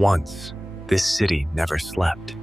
Once, this city never slept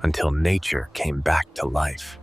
until nature came back to life.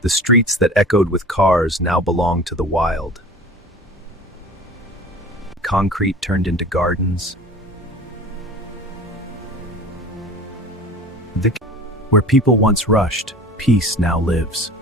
The streets that echoed with cars now belong to the wild. Concrete turned into gardens. Where people once rushed, peace now lives.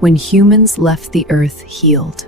When humans left the earth healed.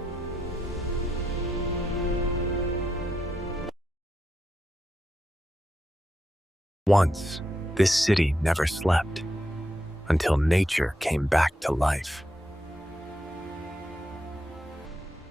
Once, this city never slept until nature came back to life.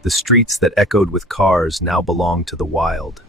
The streets that echoed with cars now belong to the wild.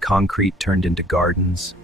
Concrete turned into gardens.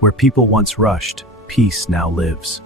Where people once rushed, peace now lives.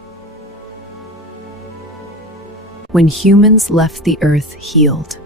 When humans left the earth healed.